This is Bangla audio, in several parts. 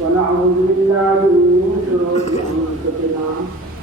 ونعوذ بالله من شرور أنفسنا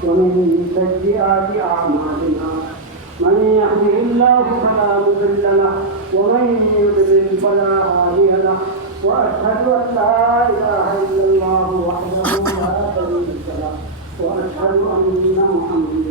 ومن سيئات أعمالنا من يهده الله فلا مضل له ومن يضلل فلا هادي له وأشهد أن لا إله إلا الله وحده لا شريك له وأشهد أن محمدا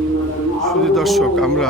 শুধু দর্শক, আমরা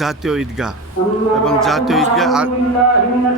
জাতীয় ঈদগাহ এবং জাতীয় ঈদগাহ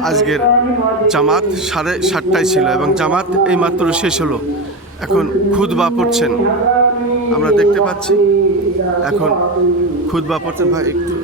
আজকের জামাত 7:30টায় ছিল এবং জামাত এইমাত্র শেষ হলো। এখন খুতবা পড়ছেন, আমরা দেখতে পাচ্ছি। এখন খুতবা পড়ছেন। ভাই একটু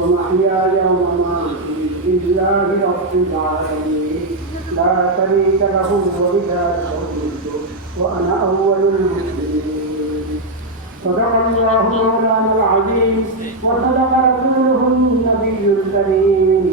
ومحياي ومماتي لله رب العالمين لا شريك له وبذلك أمرت وأنا أول المسلمين صدق الله مولانا العظيم وصدق رسوله النبي الكريم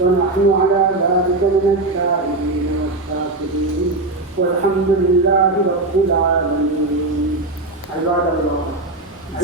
ونحن على ذلك من الشاهدين والشاكرين والحمد لله رب العالمين عباد الله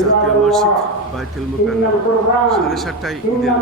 জাতীয় মসজিদ বাইতুল মুকাররম 7:30টায় ঈদের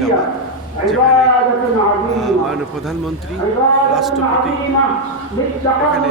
জামাত, যেখানে মাননীয় প্রধানমন্ত্রী, রাষ্ট্রপতি এখানে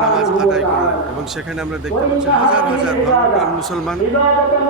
নামাজ আদায় করলেন এবং সেখানে আমরা দেখতে পাচ্ছি হাজার হাজার ধর্মপ্রাণ মুসলমান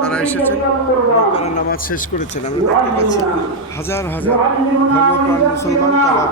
তারা এসেছেন এবং তারা নামাজ শেষ করেছেন। আমরা দেখতে পাচ্ছি হাজার হাজার ধর্মপ্রাণ মুসলমান তারা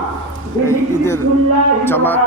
ঈদের জামাত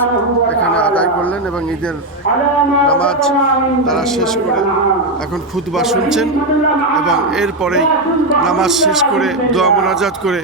এখানে আদায় করলেন এবং ঈদের নামাজ তারা শেষ করে এখন খুতবা শুনছেন এবং এরপরেই নামাজ শেষ করে দোয়া মোনাজাত করে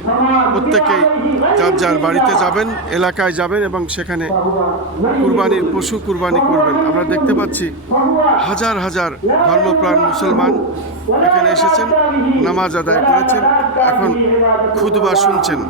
প্রত্যেকেই যার যার বাড়িতে যাবেন, এলাকায় যাবেন এবং সেখানে কুরবানির পশু কুরবানি করবেন। আমরা দেখতে পাচ্ছি হাজার হাজার ধর্মপ্রাণ মুসলমান এখানে এসেছেন, নামাজ আদায় করেছেন, এখন খুতবা শুনছেন।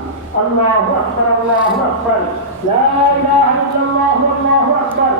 الله أكبر الله أكبر لا إله إلا الله والله أكبر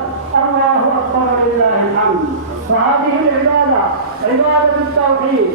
الله أكبر لله الحمد. فهذه العبادة عبادة التوحيد،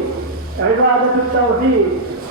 عبادة التوحيد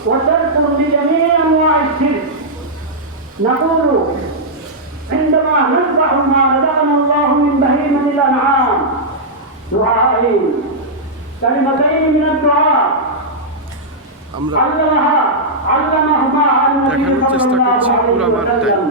وترك لجميع أنواع الشرك. نقول عندما نذبح ما رزقنا الله من بهيمة الأنعام دعائين كلمتين من الدعاء علمها علمهما النبي صلى الله عليه وسلم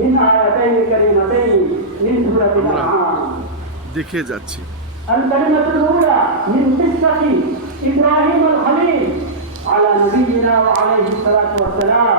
من آيتين كريمتين من سورة الأنعام. দেখে যাচ্ছি الكلمة الأولى من قصة إبراهيم الخليل على نبينا وعليه الصلاة والسلام.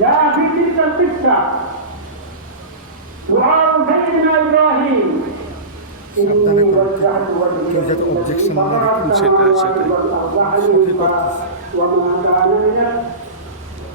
جاء في تلك القصة دعاء سيدنا إبراهيم إني وجهت وجهي وما كان من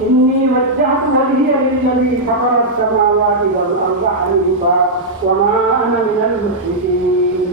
إني وجهت وجهي للذي فطر السماوات والأرض حنيفا وما أنا من المشركين.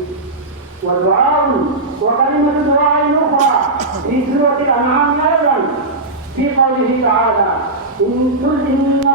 ودعاء وكلمة دعاء أخرى في سورة الأنعام أيضا في قوله تعالى إن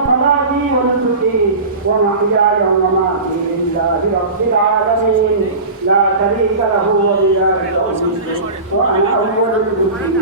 صلاتي ونسكي ومحياي ومماتي لله رب العالمين لا شريك له وبذلك أمرت وأنا أول المسلمين.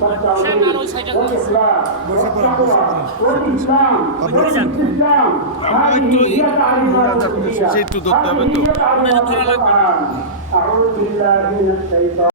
فالتوحيد والإخلاص والتقوى والإسلام والاستسلام هذه هي تعريفات الألوهية، هذه هي تعريفات القرآن. أعوذ بالله من الشيطان